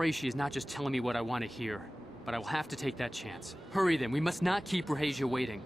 pray she is not just telling me what I want to hear. But I will have to take that chance. Hurry then, we must not keep Rahezia waiting.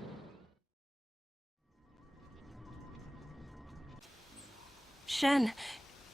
Shen,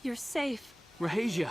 you're safe. Rahezia!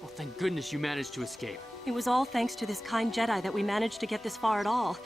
Well, thank goodness you managed to escape. It was all thanks to this kind Jedi that we managed to get this far at all.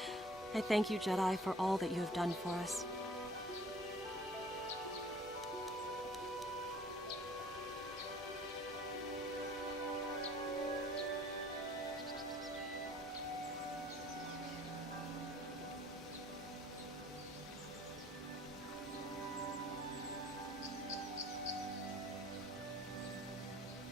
I thank you, Jedi, for all that you have done for us.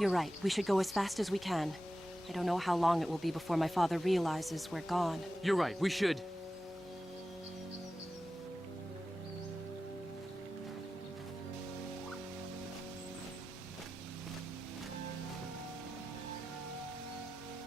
You're right. We should go as fast as we can. I don't know how long it will be before my father realizes we're gone. You're right, we should.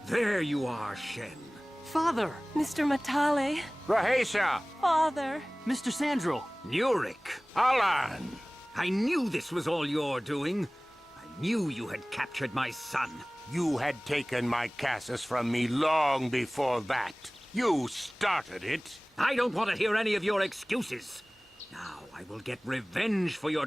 There you are, Shen. Father! Mr. Matale. Rahezia! Father. Mr. Sandral! Nurik! Alan! I knew this was all your doing. I knew you had captured my son. You had taken my Casus from me long before that. You started it. I don't want to hear any of your excuses. Now I will get revenge for your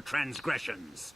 transgressions.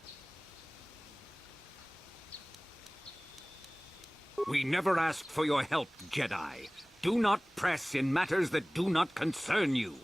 We never asked for your help, Jedi. Do not press in matters that do not concern you.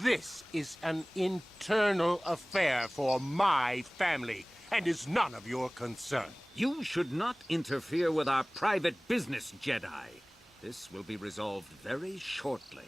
This is an internal affair for my family, and is none of your concern. You should not interfere with our private business, Jedi. This will be resolved very shortly.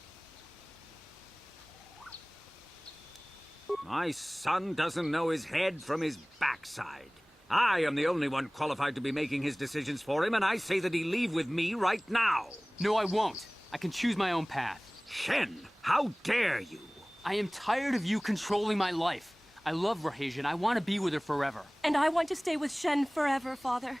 My son doesn't know his head from his backside. I am the only one qualified to be making his decisions for him, and I say that he leave with me right now. No, I won't. I can choose my own path. Shen, how dare you? I am tired of you controlling my life. I love Rahezia, and I want to be with her forever. And I want to stay with Shen forever, Father.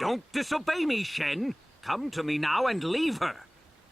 Don't disobey me, Shen. Come to me now and leave her.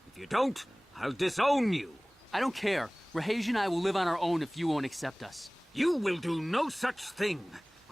If you don't, I'll disown you. I don't care. Rahezia and I will live on our own if you won't accept us. You will do no such thing.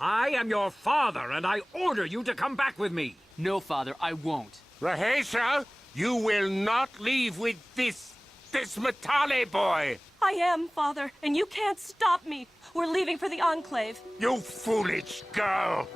I am your father, and I order you to come back with me. No, Father, I won't. Rahezia, you will not leave with this Matale boy. I am, Father, and you can't stop me. We're leaving for the Enclave. You foolish girl.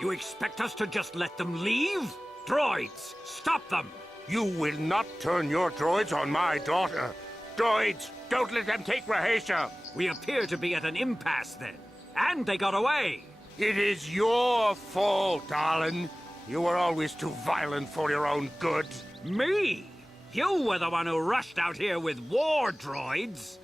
You expect us to just let them leave? Droids, stop them! You will not turn your droids on my daughter. Droids, don't let them take Rahezia. We appear to be at an impasse then. And they got away. It is your fault, Alan. You were always too violent for your own good. Me? You were the one who rushed out here with war droids.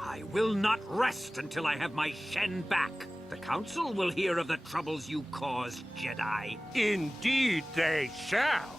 I will not rest until I have my Shen back. The Council will hear of the troubles you caused, Jedi. Indeed they shall.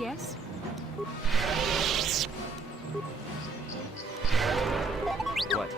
Yes? What?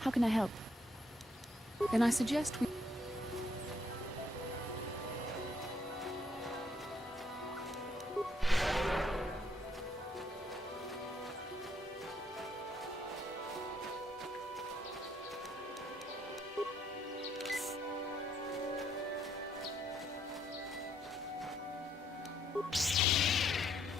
How can I help? Then I suggest we...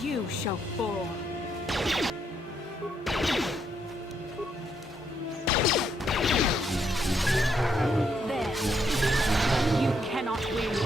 You shall fall. There. You cannot win.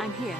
I'm here.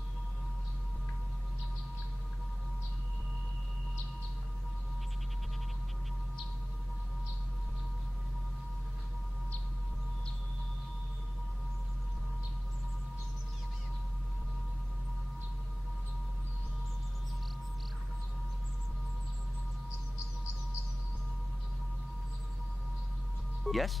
Yes?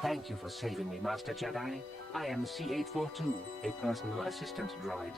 Thank you for saving me, Master Jedi. I am C-842, a personal assistant droid.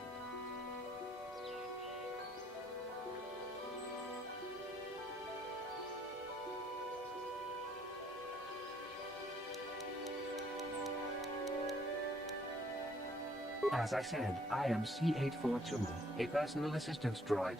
As I said, I am C-842, a personal assistance droid.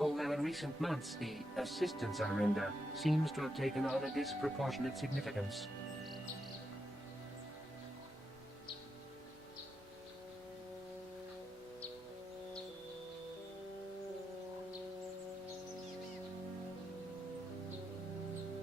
Although in recent months the assistance I render seems to have taken on a disproportionate significance.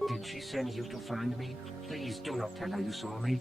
Did she send you to find me? Please do not tell her you saw me.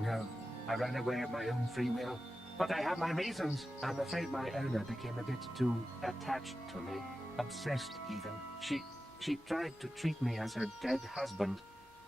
No, I ran away of my own free will. But I have my reasons. I'm afraid my owner became a bit too attached to me. Obsessed, even. She tried to treat me as her dead husband.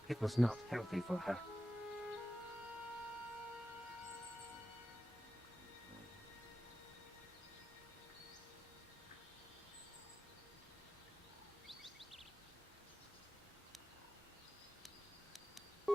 It was not healthy for her.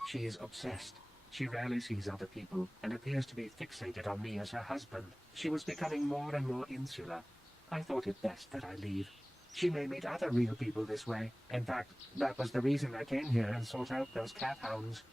She is obsessed. She rarely sees other people and appears to be fixated on me as her husband. She was becoming more and more insular. I thought it best that I leave. She may meet other real people this way. In fact, that was the reason I came here and sought out those cat hounds.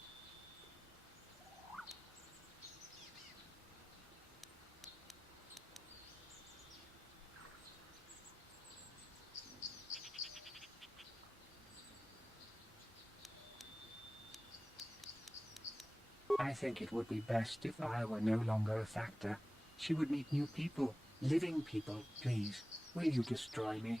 I think it would be best if I were no longer a factor. She would meet new people, living people. Please, will you destroy me?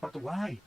But why?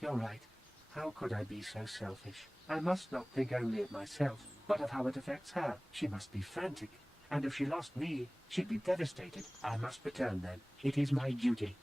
You're right. How could I be so selfish? I must not think only of myself, but of how it affects her. She must be frantic. And if she lost me, she'd be devastated. I must return then. It is my duty.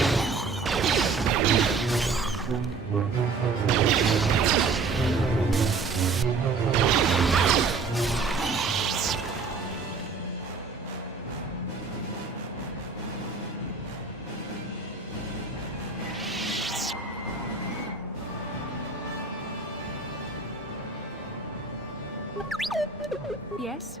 Yes?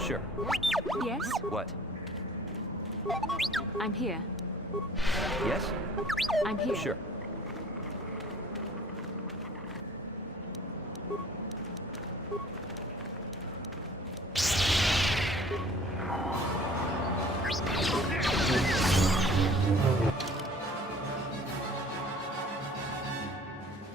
Sure. Yes? What? I'm here. Yes? I'm here. Sure.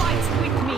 Fight with me!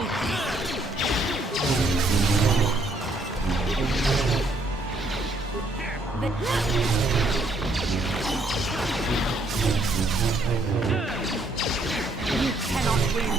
You cannot win.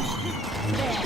There.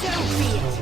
So be it.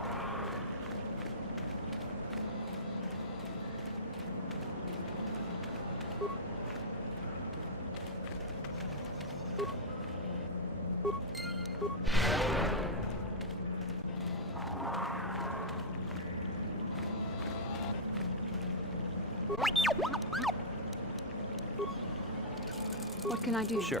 What can I do? Sure.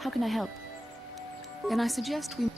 How can I help? Then I suggest we...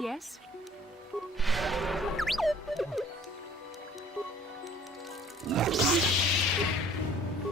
Yes?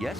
Yes?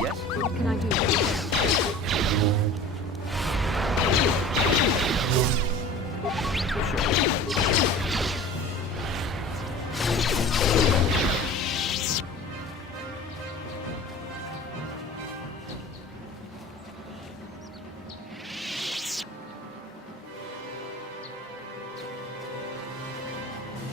Yes? What can I do?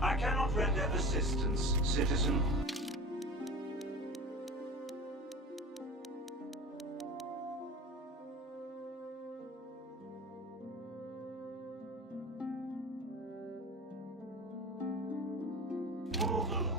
I cannot render assistance, citizen. Move along.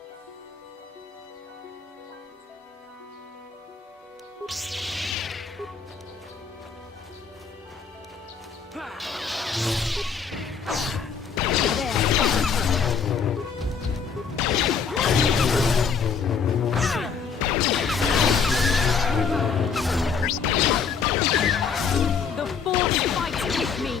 The Force fights with me!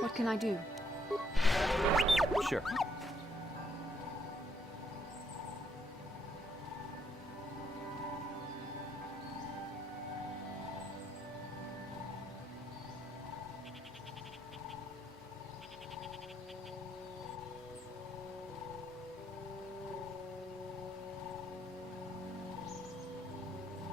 What can I do? Sure.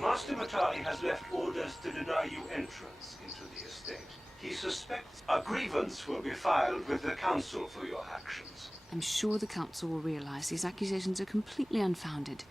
Master Matali has left orders to deny you entrance into the estate. He suspects a grievance will be filed with the Council for your actions. I'm sure the Council will realize these accusations are completely unfounded.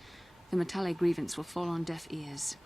The Matale grievance will fall on deaf ears.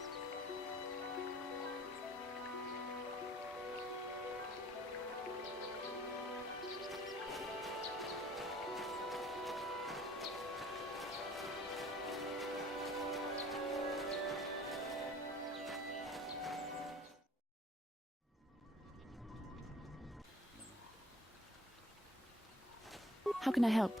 How can I help?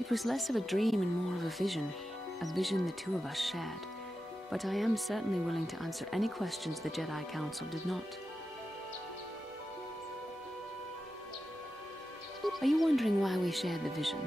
It was less of a dream and more of a vision the two of us shared. But I am certainly willing to answer any questions the Jedi Council did not. Are you wondering why we shared the vision?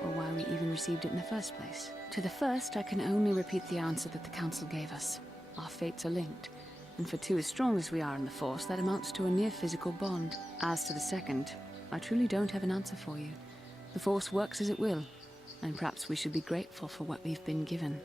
Or why we even received it in the first place? To the first, I can only repeat the answer that the Council gave us. Our fates are linked. And for two as strong as we are in the Force, that amounts to a near-physical bond. As to the second, I truly don't have an answer for you. The Force works as it will, and perhaps we should be grateful for what we've been given.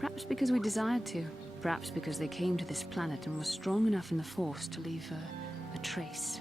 Perhaps because we desired to. Perhaps because they came to this planet and were strong enough in the Force to leave a trace.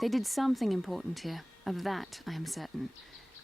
They did something important here. Of that, I am certain.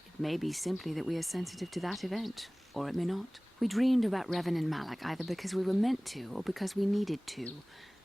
It may be simply that we are sensitive to that event, or it may not. We dreamed about Revan and Malak either because we were meant to, or because we needed to.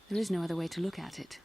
There is no other way to look at it.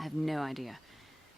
I have no idea.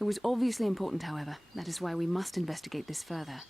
It was obviously important, however. That is why we must investigate this further.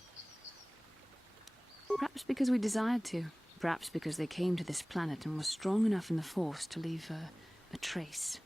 Perhaps because we desired to. Perhaps because they came to this planet and were strong enough in the Force to leave a trace.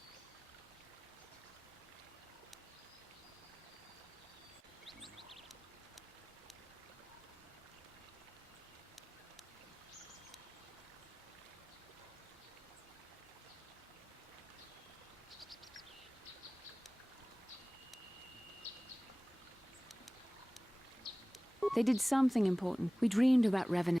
They did something important. We dreamed about Revan.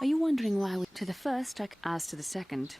Are you wondering why we... To the first, as to the second...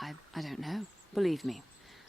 I don't know. Believe me,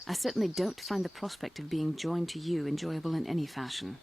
I certainly don't find the prospect of being joined to you enjoyable in any fashion.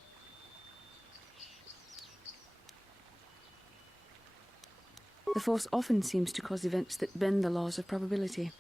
The Force often seems to cause events that bend the laws of probability,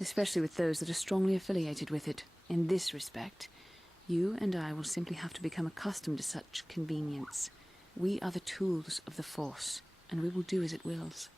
especially with those that are strongly affiliated with it. In this respect, you and I will simply have to become accustomed to such convenience. We are the tools of the Force, and we will do as it wills.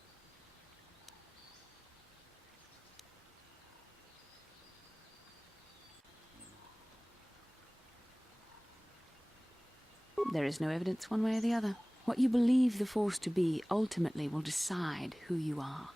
There is no evidence one way or the other. What you believe the Force to be ultimately will decide who you are.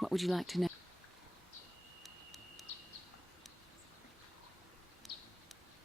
What would you like to know?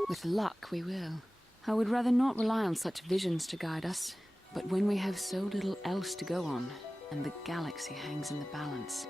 With luck, we will. I would rather not rely on such visions to guide us, but when we have so little else to go on, and the galaxy hangs in the balance...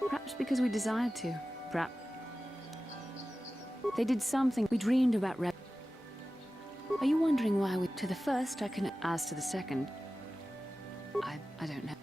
Perhaps because we desired to. Perhaps... They did something. We dreamed about Revan. Are you wondering why we... To the first, I can... As to the second... I don't know.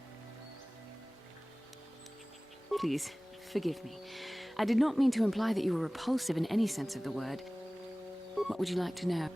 Please, forgive me. I did not mean to imply that you were repulsive in any sense of the word. What would you like to know?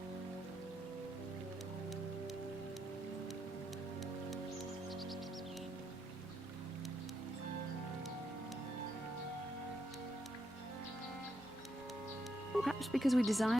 Perhaps because we desire...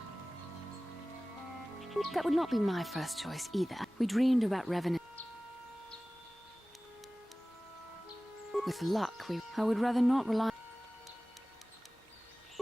That would not be my first choice either. We dreamed about Revan. With luck, I would rather not rely...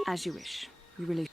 As you wish. You really...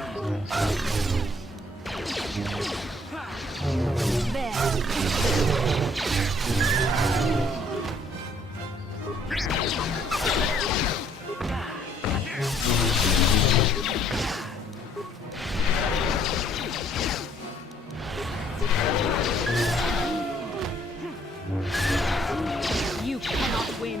You cannot win.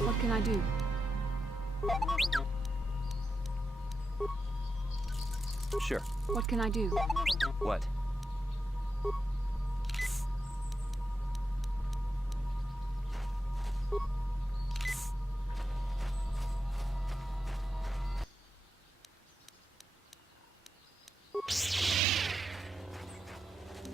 What can I do? Sure. What can I do? What?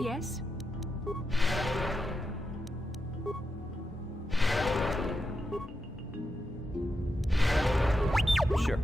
Yes? Sure.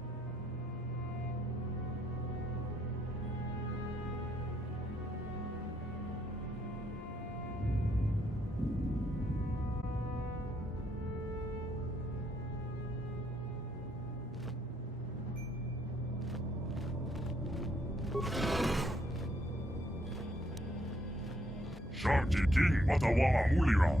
Sharky King Watawa Amulira.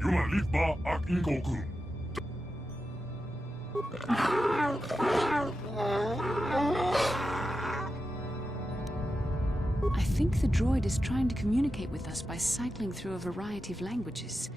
Yula Lipa Ak Inkokun. I think the droid is trying to communicate with us by cycling through a variety of languages.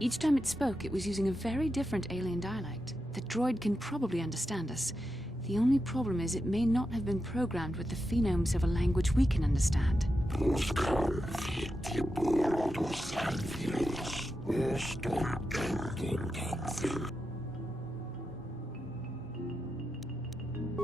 Each time it spoke, it was using a very different alien dialect. The droid can probably understand us. The only problem is it may not have been programmed with the phonemes of a language we can understand.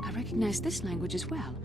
I recognize this language as well.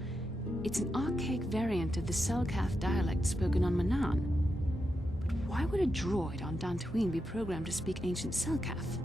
It's an archaic variant of the Selkath dialect spoken on Manaan. But why would a droid on Dantooine be programmed to speak ancient Selkath?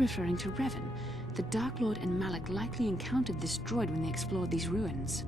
referring to Revan. The Dark Lord and Malik likely encountered this droid when they explored these ruins.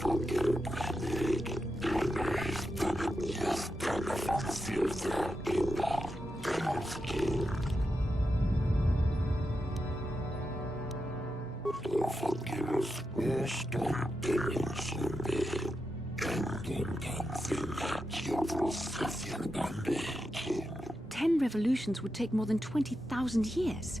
Ten revolutions would take more than 20,000 years.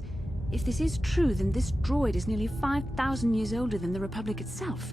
If this is true, then this droid is nearly 5,000 years older than the Republic itself.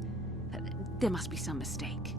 There must be some mistake.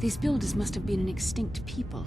These builders must have been an extinct people.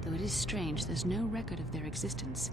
Though it is strange, there's no record of their existence.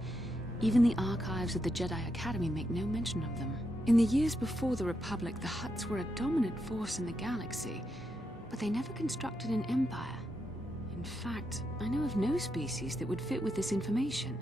Even the archives of the Jedi Academy make no mention of them. In the years before the Republic, the Hutts were a dominant force in the galaxy, but they never constructed an empire. In fact, I know of no species that would fit with this information.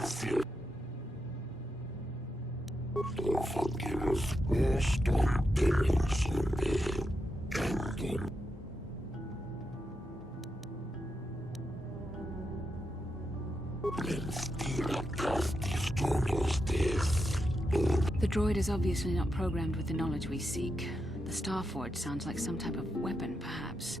The droid is obviously not programmed with the knowledge we seek. The Starforge sounds like some type of weapon, perhaps.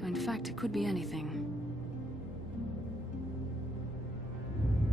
Though in fact, it could be anything.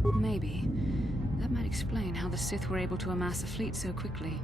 Maybe. That might explain how the Sith were able to amass a fleet so quickly.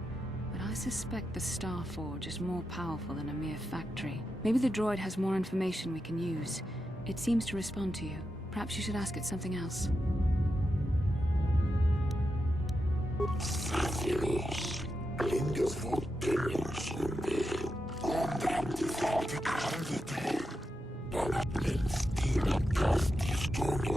But I suspect the Starforge is more powerful than a mere factory. Maybe the droid has more information we can use. It seems to respond to you. Perhaps you should ask it something else.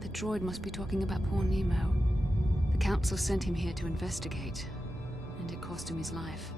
The droid must be talking about poor Nemo. The Council sent him here to investigate, and it cost him his life.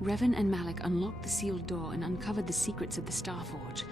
Revan and Malik unlocked the sealed door and uncovered the secrets of the Starforge.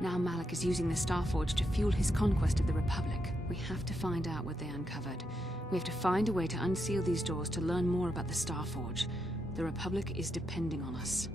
Now Malik is using the Starforge to fuel his conquest of the Republic. We have to find out what they uncovered. We have to find a way to unseal these doors to learn more about the Starforge. The Republic is depending on us.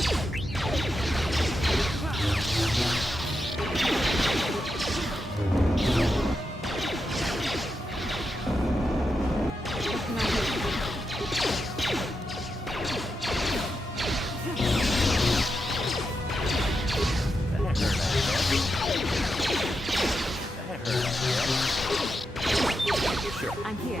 I'm here.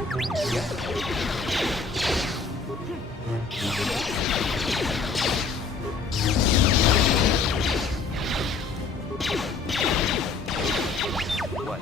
What?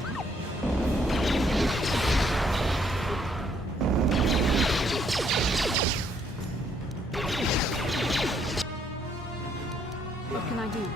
What can I do?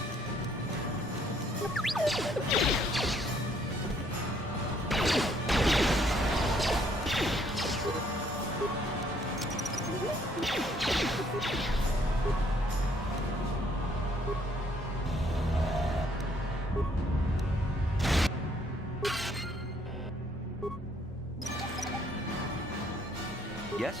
Yes?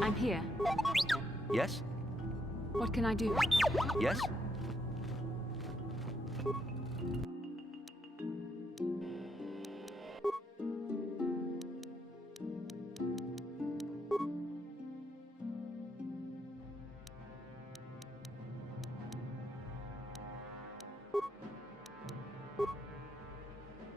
I'm here. Yes? What can I do? Yes?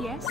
Yes?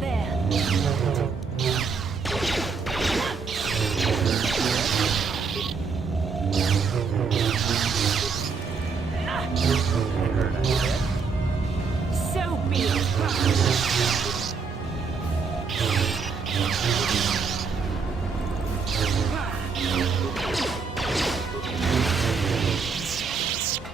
There.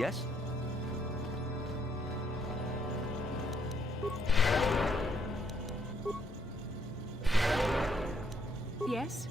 Yes? Yes?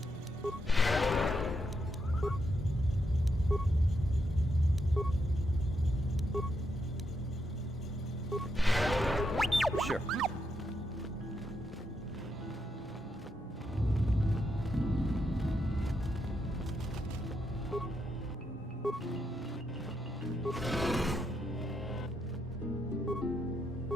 Sure.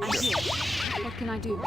I'm here. What can I do?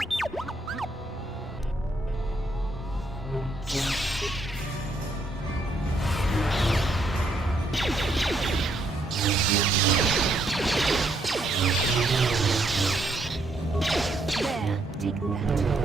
There, take that.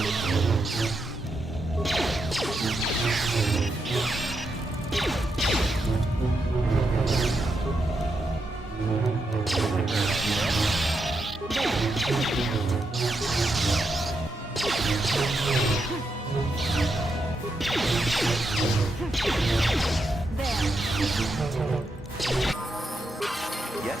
Yes?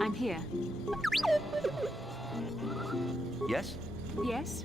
I'm here. Yes? Yes?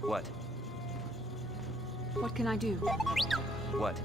What? What can I do? What?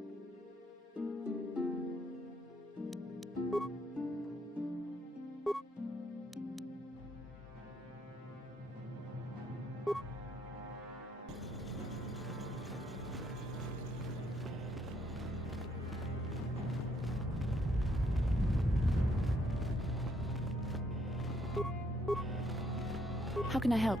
How can I help?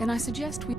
Then I suggest we...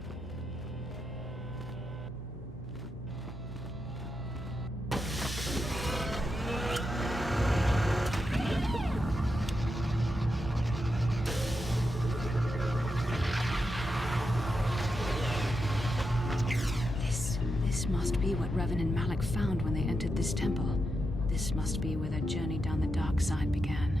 This must be what Revan and Malik found when they entered this temple. This must be where their journey down the dark side began.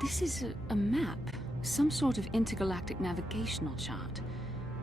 This is a map. Some sort of intergalactic navigational chart.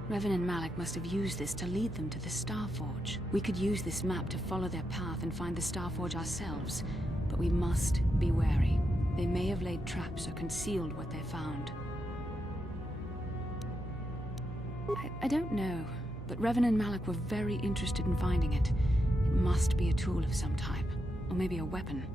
Revan and Malik must have used this to lead them to the Starforge. We could use this map to follow their path and find the Starforge ourselves, but we must be wary. They may have laid traps or concealed what they found. I don't know, but Revan and Malik were very interested in finding it. It must be a tool of some type, or maybe a weapon.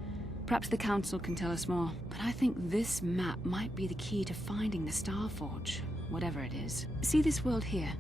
Perhaps the Council can tell us more, but I think this map might be the key to finding the Starforge, whatever it is. See this world here?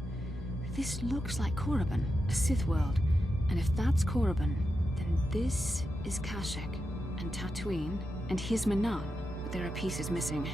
This looks like Korriban, a Sith world. And if that's Korriban, then this is Kashyyyk, and Tatooine, and here's Manaan. But there are pieces missing.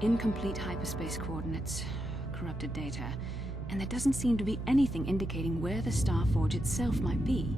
Incomplete hyperspace coordinates, corrupted data, and there doesn't seem to be anything indicating where the Starforge itself might be.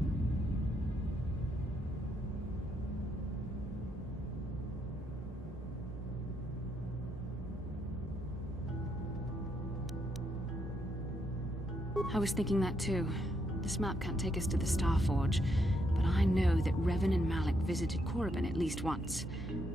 I was thinking that too. This map can't take us to the Starforge, but I know that Revan and Malik visited Korriban at least once.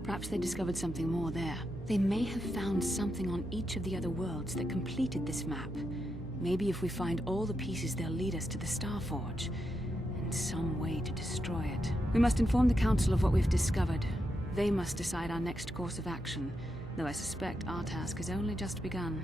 Perhaps they discovered something more there. They may have found something on each of the other worlds that completed this map. Maybe if we find all the pieces, they'll lead us to the Starforge, and some way to destroy it. We must inform the Council of what we've discovered. They must decide our next course of action, though I suspect our task has only just begun.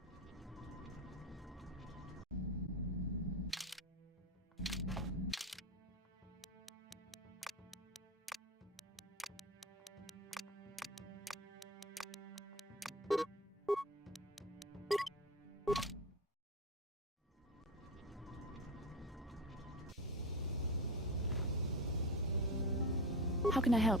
How can I help?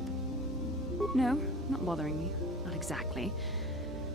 No, not bothering me. Not exactly.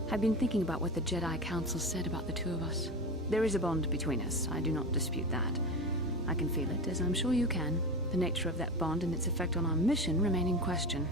I've been thinking about what the Jedi Council said about the two of us. There is a bond between us. I do not dispute that. I can feel it, as I'm sure you can. The nature of that bond and its effect on our mission remain in question.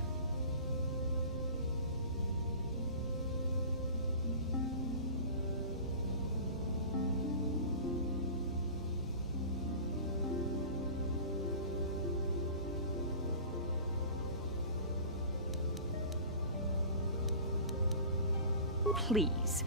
Please.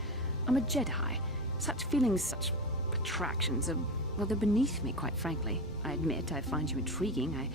I'm a Jedi. Such feelings, such attractions are, well, they're beneath me, quite frankly. I admit I find you intriguing.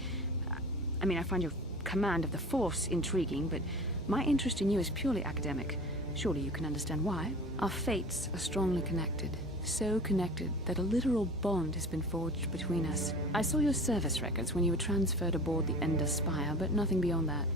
I find your command of the Force intriguing, but my interest in you is purely academic. Surely you can understand why. Our fates are strongly connected. So connected that a literal bond has been forged between us. I saw your service records when you were transferred aboard the Ender Spire, but nothing beyond that.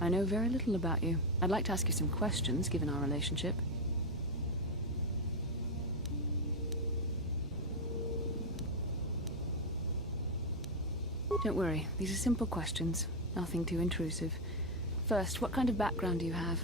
I know very little about you. I'd like to ask you some questions, given our relationship. Don't worry, these are simple questions. Nothing too intrusive. First, what kind of background do you have?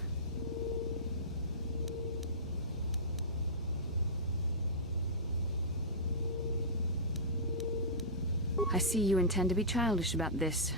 I see you intend to be childish about this.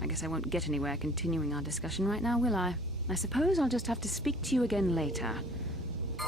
I guess I won't get anywhere continuing our discussion right now, will I? I suppose I'll just have to speak to you again later. How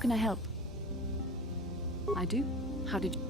can I help? I do? How did you...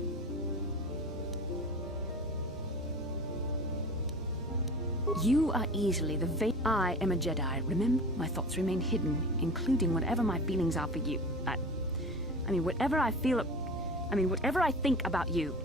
You are easily the I am a Jedi. Remember, my thoughts remain hidden, including whatever my feelings are for you. Whatever I feel... whatever I think about you.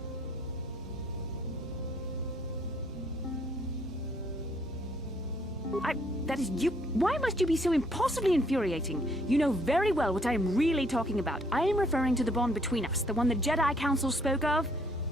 That is you. Why must you be so impossibly infuriating? You know very well what I am really talking about. I am referring to the bond between us, the one the Jedi Council spoke of.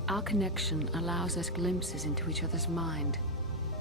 Our connection allows us glimpses into each other's mind.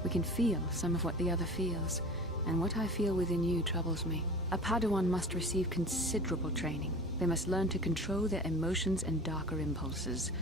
We can feel some of what the other feels, and what I feel within you troubles me. A Padawan must receive considerable training. They must learn to control their emotions and darker impulses.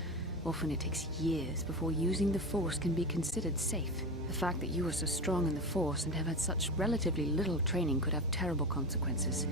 Often it takes years before using the Force can be considered safe. The fact that you are so strong in the Force and have had such relatively little training could have terrible consequences.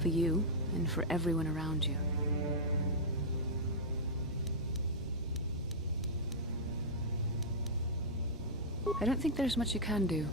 For you, and for everyone around you. I don't think there's much you can do.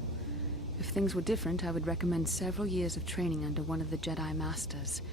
If things were different, I would recommend several years of training under one of the Jedi Masters.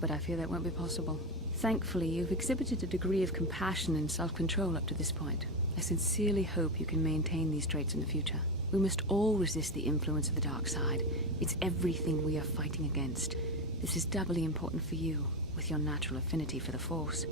But I fear that won't be possible. Thankfully, you've exhibited a degree of compassion and self-control up to this point. I sincerely hope you can maintain these traits in the future. We must all resist the influence of the dark side. It's everything we are fighting against. This is doubly important for you, with your natural affinity for the Force.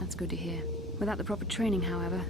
That's good to hear. Without the proper training, however,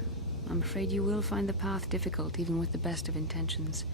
I'm afraid you will find the path difficult, even with the best of intentions.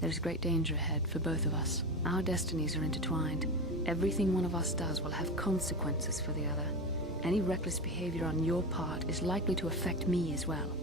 There's great danger ahead for both of us. Our destinies are intertwined. Everything one of us does will have consequences for the other. Any reckless behavior on your part is likely to affect me as well.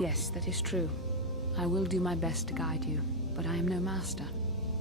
Yes, that is true. I will do my best to guide you, but I am no master.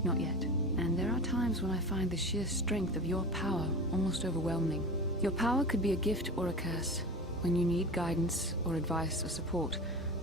Not yet. And there are times when I find the sheer strength of your power almost overwhelming. Your power could be a gift or a curse. When you need guidance or advice or support,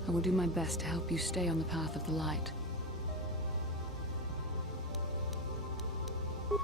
I will do my best to help you stay on the path of the light.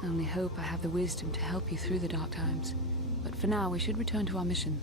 I only hope I have the wisdom to help you through the dark times. But for now, we should return to our mission.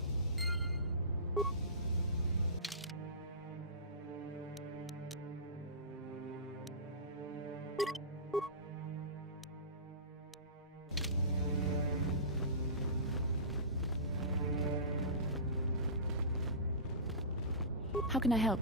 How can I help?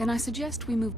Then I suggest we move...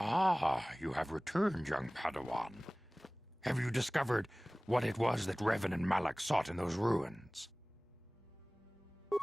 Ah, you have returned, young Padawan. Have you discovered what it was that Revan and Malak sought in those ruins?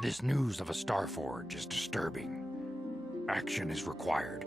This news of a Starforge is disturbing. Action is required,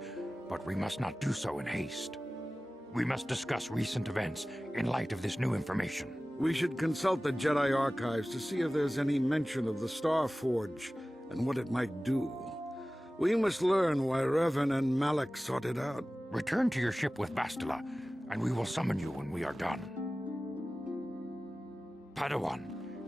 but we must not do so in haste. We must discuss recent events in light of this new information. We should consult the Jedi archives to see if there's any mention of the Starforge and what it might do. We must learn why Revan and Malak sought it out. Return to your ship with Bastila, and we will summon you when we are done. Padawan,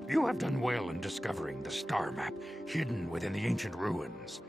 you have done well in discovering the star map hidden within the ancient ruins.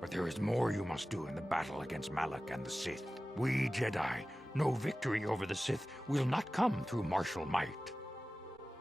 But there is more you must do in the battle against Malak and the Sith. We Jedi know victory over the Sith will not come through martial might.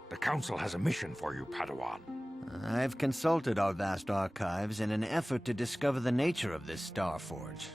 The Council has a mission for you, Padawan. I've consulted our vast archives in an effort to discover the nature of this Starforge,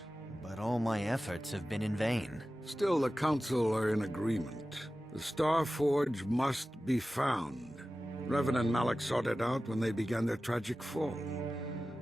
but all my efforts have been in vain. Still, the Council are in agreement. The Starforge must be found. Revan and Malak sought it out when they began their tragic fall.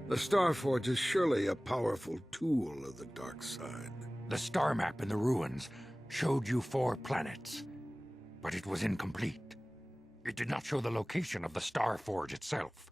The Starforge is surely a powerful tool of the dark side. The star map in the ruins showed you 4 planets, but it was incomplete. It did not show the location of the Starforge itself.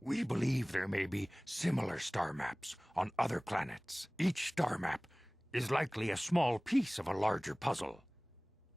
We believe there may be similar star maps on other planets. Each star map is likely a small piece of a larger puzzle.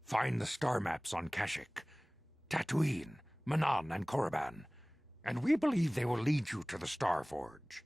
Find the star maps on Kashyyyk, Tatooine, Manaan, and Korriban, and we believe they will lead you to the Starforge.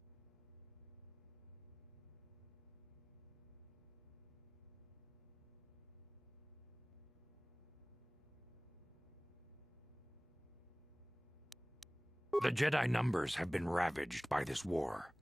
The Jedi numbers have been ravaged by this war,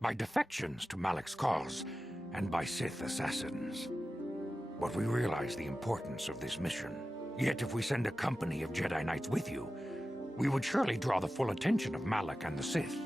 by defections to Malak's cause, and by Sith assassins. But we realize the importance of this mission. Yet if we send a company of Jedi Knights with you, we would surely draw the full attention of Malak and the Sith,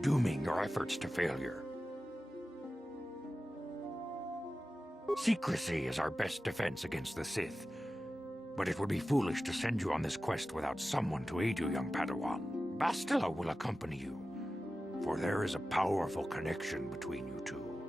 dooming your efforts to failure. Secrecy is our best defense against the Sith, but it would be foolish to send you on this quest without someone to aid you, young Padawan. Bastila will accompany you, for there is a powerful connection between you two.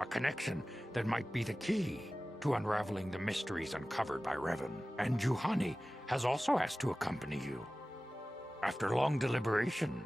A connection that might be the key to unraveling the mysteries uncovered by Revan. And Juhani has also asked to accompany you. After long deliberation,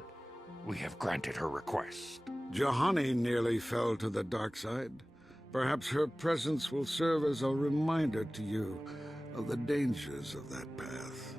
we have granted her request. Juhani nearly fell to the dark side. Perhaps her presence will serve as a reminder to you of the dangers of that path.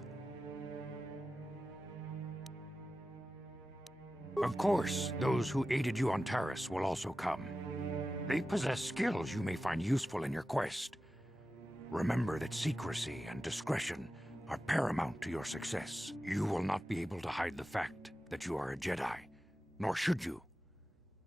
Of course, those who aided you on Taris will also come. They possess skills you may find useful in your quest. Remember that secrecy and discretion are paramount to your success. You will not be able to hide the fact that you are a Jedi, nor should you.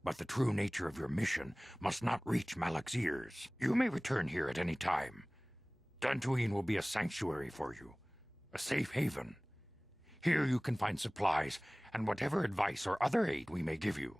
But the true nature of your mission must not reach Malak's ears. You may return here at any time. Dantooine will be a sanctuary for you, a safe haven. Here you can find supplies and whatever advice or other aid we may give you.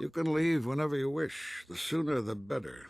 You can leave whenever you wish. The sooner the better.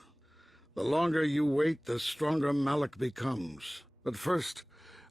The longer you wait, the stronger Malak becomes. But first,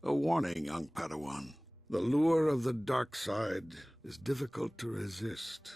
a warning, young Padawan. The lure of the dark side is difficult to resist.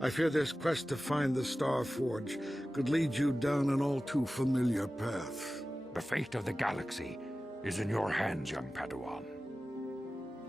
I fear this quest to find the Starforge could lead you down an all too familiar path. The fate of the galaxy is in your hands, young Padawan.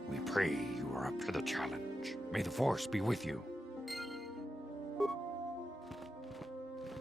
We pray you are up to the challenge. May the Force be with you.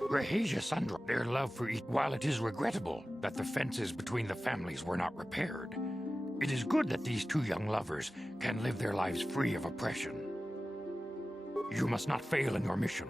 Rahesia Sandra, their love for each... While it is regrettable that the fences between the families were not repaired, it is good that these two young lovers can live their lives free of oppression. You must not fail in your mission.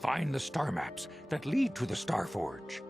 Find the star maps that lead to the Starforge.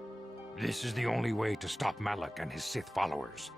This is the only way to stop Malak and his Sith followers.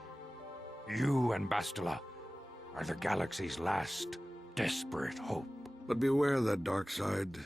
You and Bastila are the galaxy's last desperate hope. But beware that dark side.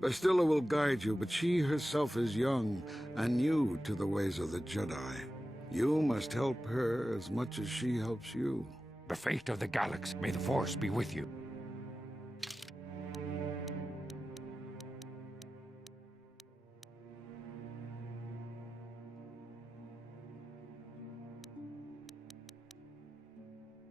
Bastila will guide you, but she herself is young and new to the ways of the Jedi. You must help her as much as she helps you. The fate of the galaxy. May the Force be with you.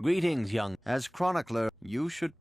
Greetings, young. As chronicler, you should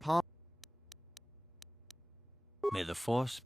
May the Force...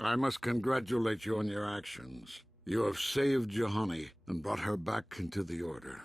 I must congratulate you on your actions. You have saved Juhani and brought her back into the Order,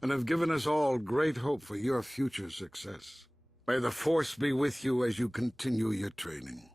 and have given us all great hope for your future success. May the Force be with you as you continue your training.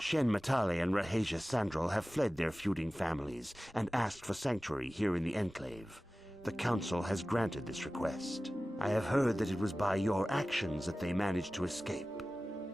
Shen Matali and Rahesia Sandral have fled their feuding families and asked for sanctuary here in the Enclave. The Council has granted this request. I have heard that it was by your actions that they managed to escape,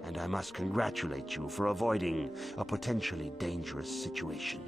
and I must congratulate you for avoiding a potentially dangerous situation.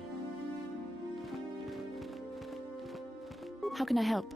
How can I help?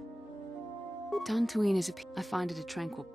Dantooine is I find it a tranquil...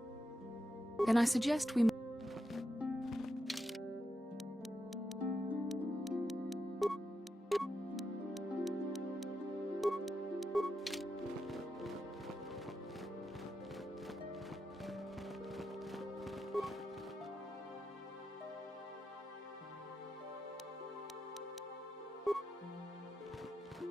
Then I suggest we...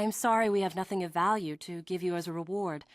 I am sorry we have nothing of value to give you as a reward.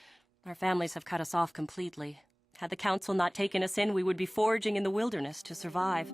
Our families have cut us off completely. Had the Council not taken us in, we would be foraging in the wilderness to survive.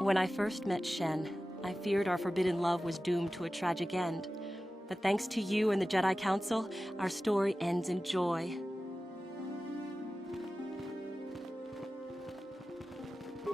When I first met Shen, I feared our forbidden love was doomed to a tragic end. But thanks to you and the Jedi Council, our story ends in joy.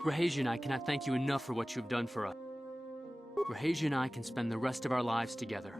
Rahesia and I cannot thank you enough for what you've done for us. Rahesia and I can spend the rest of our lives together.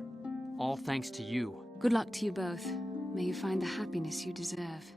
All thanks to you. Good luck to you both. May you find the happiness you deserve.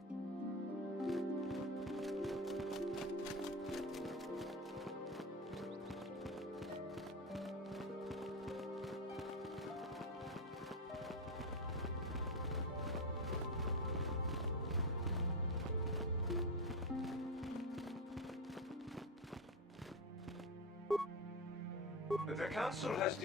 The Council has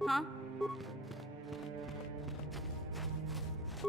Huh?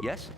Yes?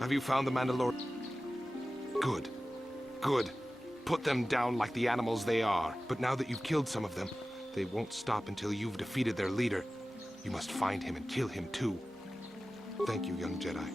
Have you found the Mandalorian? Good. Good. Put them down like the animals they are. But now that you've killed some of them, they won't stop until you've defeated their leader. You must find him and kill him too. Thank you, young Jedi.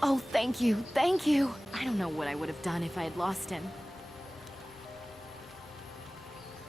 Oh, thank you, thank you. I don't know what I would have done if I had lost him.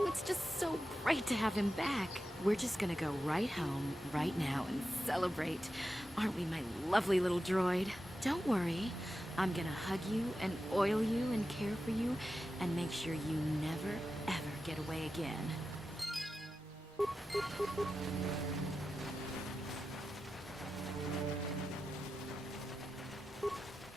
It's just so great to have him back. We're just gonna go right home, right now, and celebrate. Aren't we, my lovely little droid? Don't worry. I'm gonna hug you and oil you and care for you and make sure you never, ever get away again.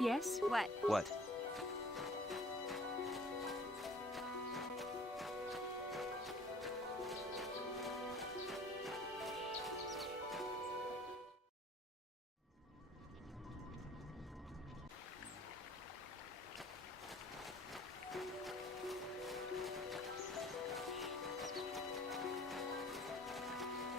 Yes? What? What?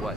What?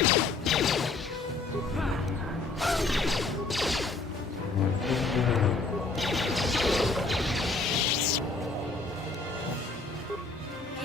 Hey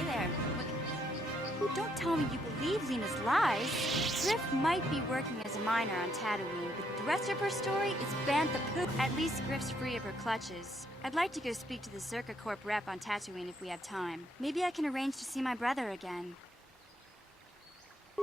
there. Don't tell me you believe Lena's lies. Griff might be working as a miner on Tatooine, but the rest of her story is Bantha Pook. At least Griff's free of her clutches. I'd like to go speak to the Zerka Corp rep on Tatooine if we have time. Maybe I can arrange to see my brother again.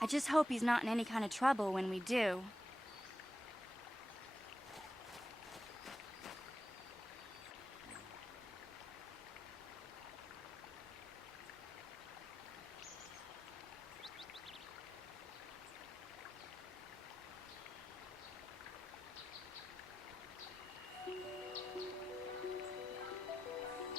I just hope he's not in any kind of trouble when we do.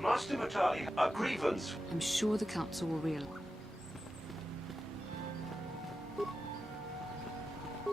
Master Matali, a grievance. I'm sure the council will realize.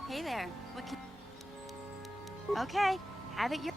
Hey there. What can... Okay, have it your...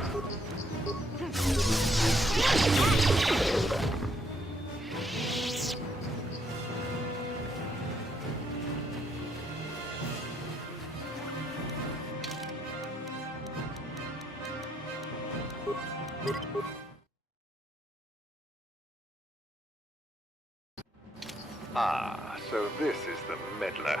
Ah, so this is the meddler.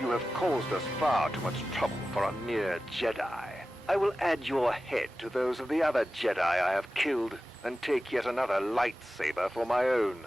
You have caused us far too much trouble for a mere Jedi. I will add your head to those of the other Jedi I have killed, and take yet another lightsaber for my own.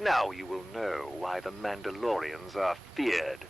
Now you will know why the Mandalorians are feared.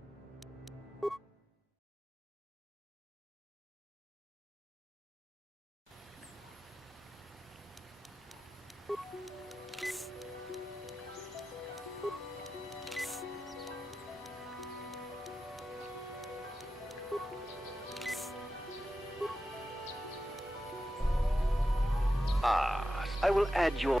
Ah, I will add your...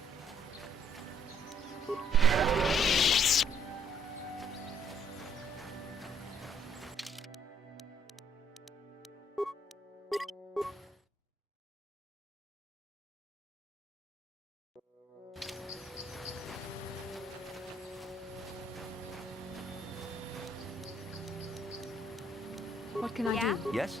What can I do? Yes?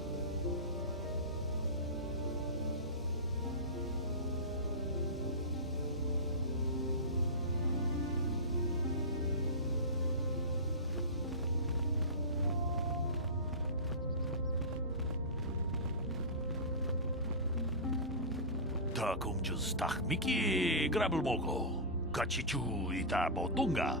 Ta kumjus takmiki grabel moko. Kachichu ita botunga.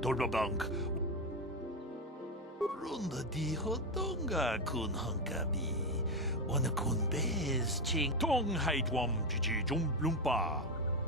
Dolbabank. Runda di hotonga kun hankabi. Wana kun bez ching. Tong haitwam jiji jum lumpa.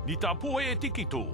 Nita poe tikito.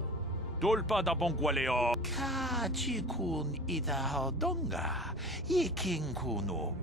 Dolpa da bongwaleo. Kachikun ita hodonga. Iking kuno.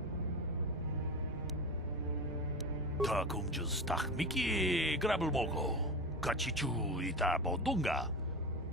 Ta kumjus takmiki grabel moko. Kachichu ita botunga.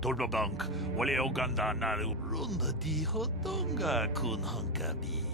돌바방k waleo-ganda naru runda di hotonga kun hankabi.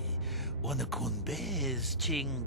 Wana kun bez ching.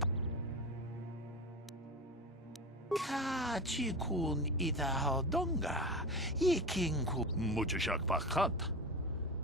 Ka chi kun ida hodonga. Iking ku. Muchashak pakat.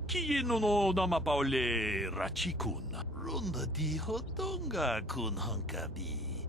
Kieno no namapaole rachikun. Runda di hotonga kun hankabi.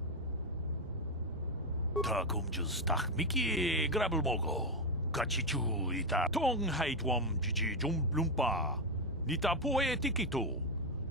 Takumjus takmiki grabelmogo. Kachichu ita tong haitwam jiji jumblumpa. Nita poe tikito.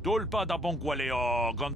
Dolpa da bongwaleo gan.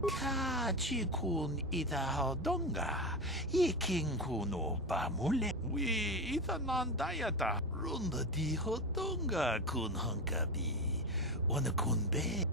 Kachi kun ita hodonga. Iking kuno pamule. We ita nandayata. Runda di hodonga kun hankabi. Wana kun be.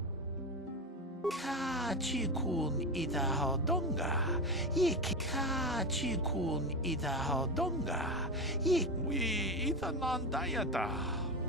Kachi kun ita hodonga. Kachi kun ita hodonga. We ita nandayata.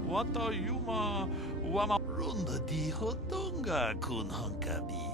Wata yuma wama runda di hodonga kun hankabi.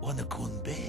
Wana kun be.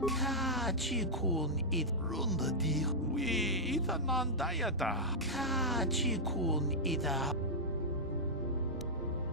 Kachi kun it runda di. We ita nandayata. Kachi kun ita.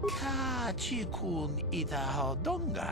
Kachi kun ita hodonga.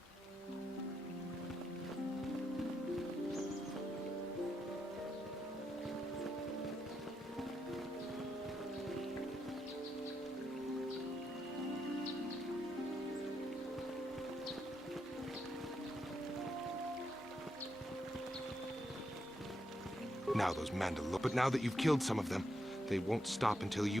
Now those Mandalore. But now that you've killed some of them, they won't stop until you...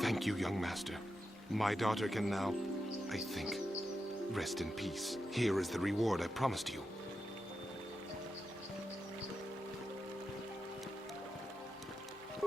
Thank you, young master. My daughter can now, I think, rest in peace. Here is the reward I promised you.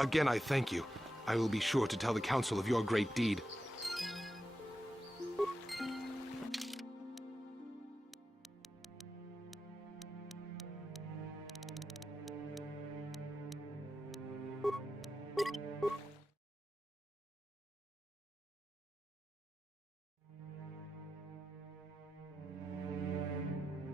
Again, I thank you. I will be sure to tell the council of your great deed.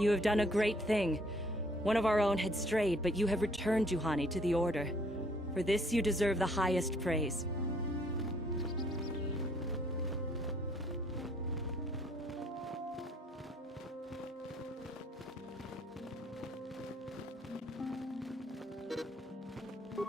You have done a great thing. One of our own had strayed, but you have returned Juhani to the Order. For this you deserve the highest praise.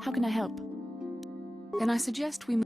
How can I help? Then I suggest we...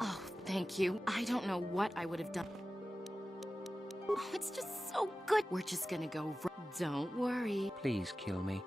Oh, thank you. I don't know what I would have done. Oh, it's just so good. We're just gonna go... Don't worry. Please kill me.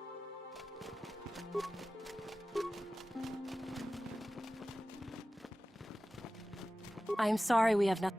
I'm sorry we have not...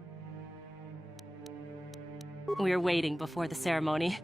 We're waiting before the ceremony.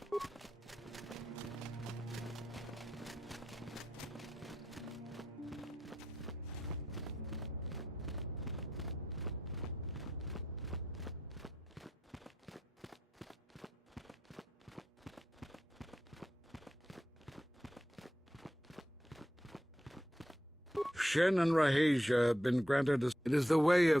Shen and Rahesia have been granted a... It is the way of...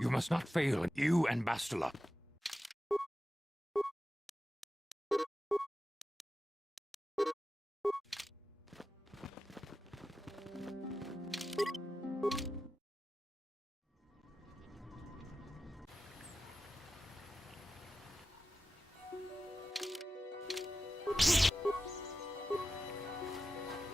You must not fail, you and Bastila.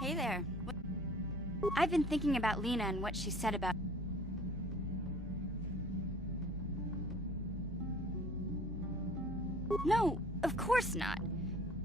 Hey there. I've been thinking about Lena and what she said about... No, of course not.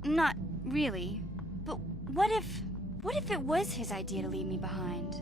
Not really. But what if it was his idea to leave me behind?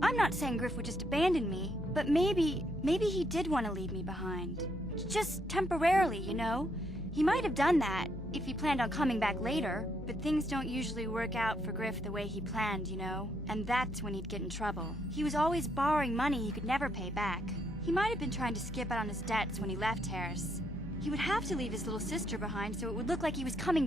I'm not saying Griff would just abandon me, but maybe he did want to leave me behind. Just temporarily, you know? He might have done that if he planned on coming back later, but things don't usually work out for Griff the way he planned, you know? And that's when he'd get in trouble. He was always borrowing money he could never pay back. He might have been trying to skip out on his debts when he left Harris. He would have to leave his little sister behind so it would look like he was coming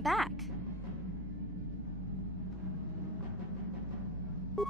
back.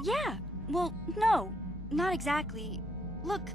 Yeah, well, no, not exactly. Look,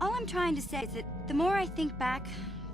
all I'm trying to say is that the more I think back,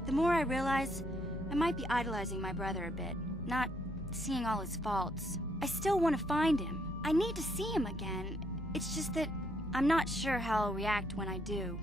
the more I realize I might be idolizing my brother a bit, not seeing all his faults. I still want to find him. I need to see him again. It's just that I'm not sure how I'll react when I do.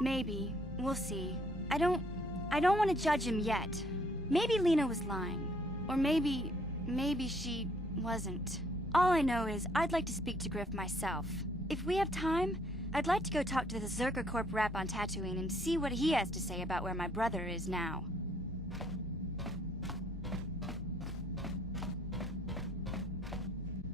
Maybe. We'll see. I don't want to judge him yet. Maybe Lena was lying. Or maybe she wasn't. All I know is I'd like to speak to Griff myself. If we have time, I'd like to go talk to the Zerker Corp rep on Tatooine and see what he has to say about where my brother is now.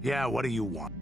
Yeah, what do you want?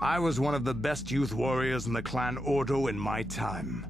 I was one of the best youth warriors in the clan Ordo in my time.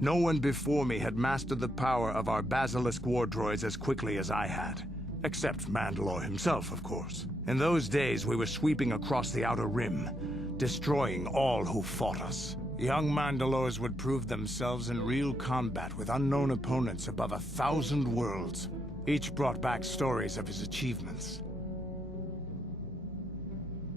No one before me had mastered the power of our Basilisk war droids as quickly as I had. Except Mandalore himself, of course. In those days, we were sweeping across the Outer Rim, destroying all who fought us. Young Mandalores would prove themselves in real combat with unknown opponents above 1,000 worlds. Each brought back stories of his achievements.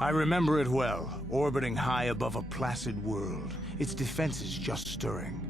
I remember it well, orbiting high above a placid world, its defenses just stirring.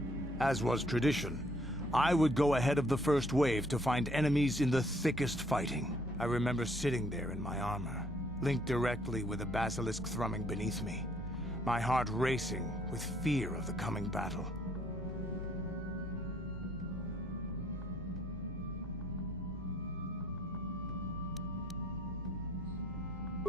As was tradition, I would go ahead of the first wave to find enemies in the thickest fighting. I remember sitting there in my armor, linked directly with the basilisk thrumming beneath me, my heart racing with fear of the coming battle.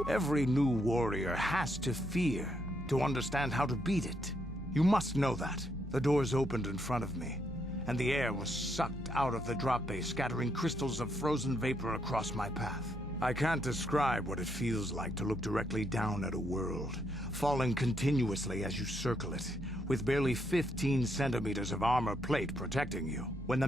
Every new warrior has to fear to understand how to beat it. You must know that. The doors opened in front of me, and the air was sucked out of the drop bay, scattering crystals of frozen vapor across my path. I can't describe what it feels like to look directly down at a world, falling continuously as you circle it, with barely 15 centimeters of armor plate protecting you. When the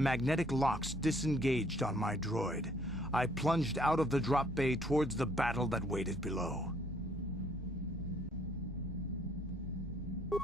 magnetic locks disengaged on my droid, I plunged out of the drop bay towards the battle that waited below.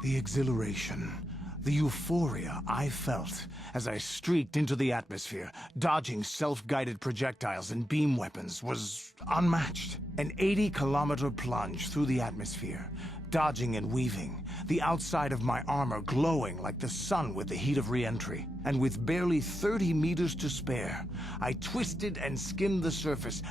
The exhilaration, the euphoria I felt as I streaked into the atmosphere, dodging self-guided projectiles and beam weapons, was unmatched. An 80-kilometer plunge through the atmosphere, dodging and weaving, the outside of my armor glowing like the sun with the heat of re-entry. And with barely 30 meters to spare, I twisted and skimmed the surface,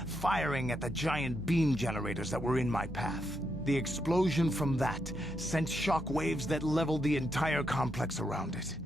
firing at the giant beam generators that were in my path. The explosion from that sent shock waves that leveled the entire complex around it.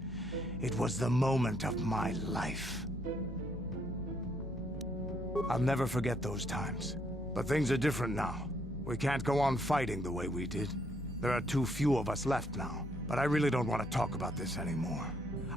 It was the moment of my life. I'll never forget those times. But things are different now. We can't go on fighting the way we did. There are too few of us left now, but I really don't want to talk about this anymore.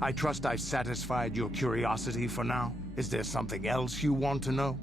I trust I've satisfied your curiosity for now. Is there something else you want to know?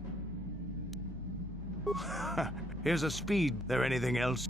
Here's a speed. There anything else?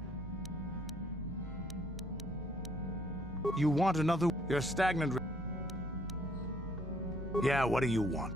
You want another? You're stagnant. Yeah, what do you want?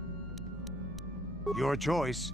Your choice.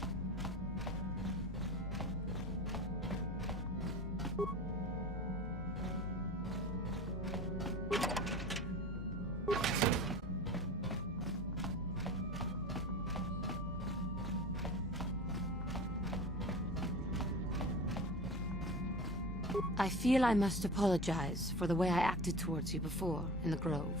I feel I must apologize for the way I acted towards you before in the Grove.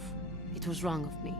It was wrong of me.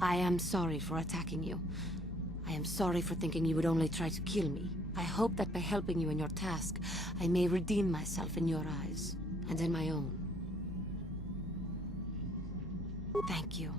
I am sorry for attacking you. I am sorry for thinking you would only try to kill me. I hope that by helping you in your task, I may redeem myself in your eyes, and in my own. Thank you.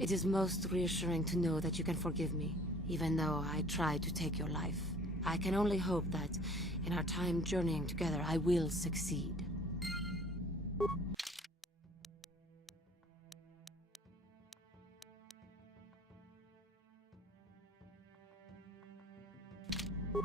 It is most reassuring to know that you can forgive me, even though I tried to take your life. I can only hope that, in our time journeying together, I will succeed.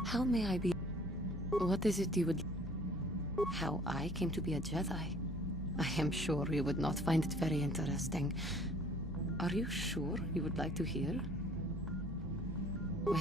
How may I be? What is it you would... How I came to be a Jedi? I am sure you would not find it very interesting. Are you sure you would like to hear? Well,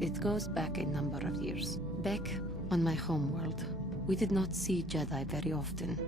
it goes back a number of years. Back on my homeworld, we did not see Jedi very often,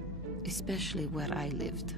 especially where I lived.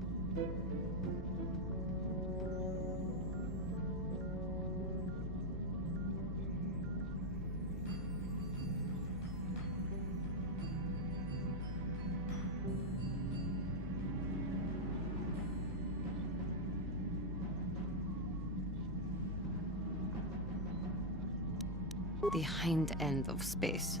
The hind end of space.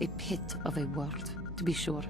A pit of a world, to be sure,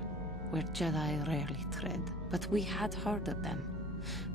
where Jedi rarely tread. But we had heard of them.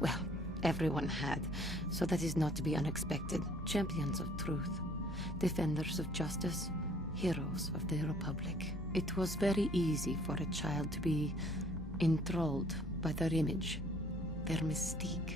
Well, everyone had, so that is not to be unexpected. Champions of truth, defenders of justice, heroes of the Republic. It was very easy for a child to be enthralled by their image, their mystique.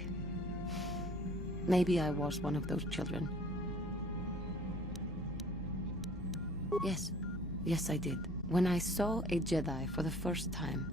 Maybe I was one of those children. Yes, I did. When I saw a Jedi for the first time,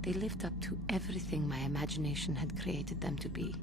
they lived up to everything my imagination had created them to be.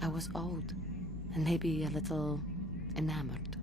I was awed, and maybe a little enamored.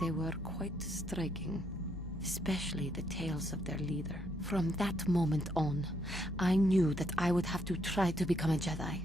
They were quite striking, especially the tales of their leader. From that moment on, I knew that I would have to try to become a Jedi.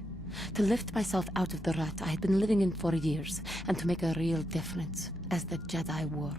To lift myself out of the rut I had been living in for years, and to make a real difference, as the Jedi were.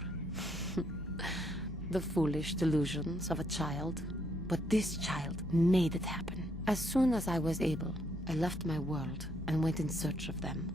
The foolish delusions of a child. But this child made it happen. As soon as I was able, I left my world and went in search of them.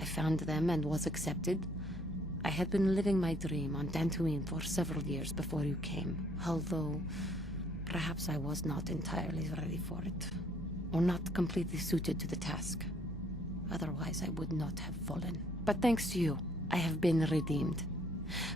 I found them and was accepted. I had been living my dream on Dantooine for several years before you came, although perhaps I was not entirely ready for it, or not completely suited to the task. Otherwise, I would not have fallen. But thanks to you, I have been redeemed.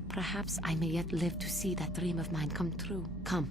Perhaps I may yet live to see that dream of mine come true. Come,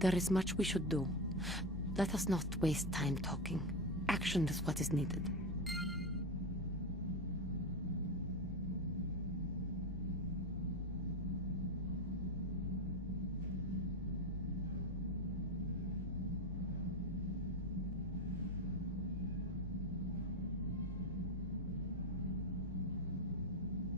there is much we should do. Let us not waste time talking. Action is what is needed.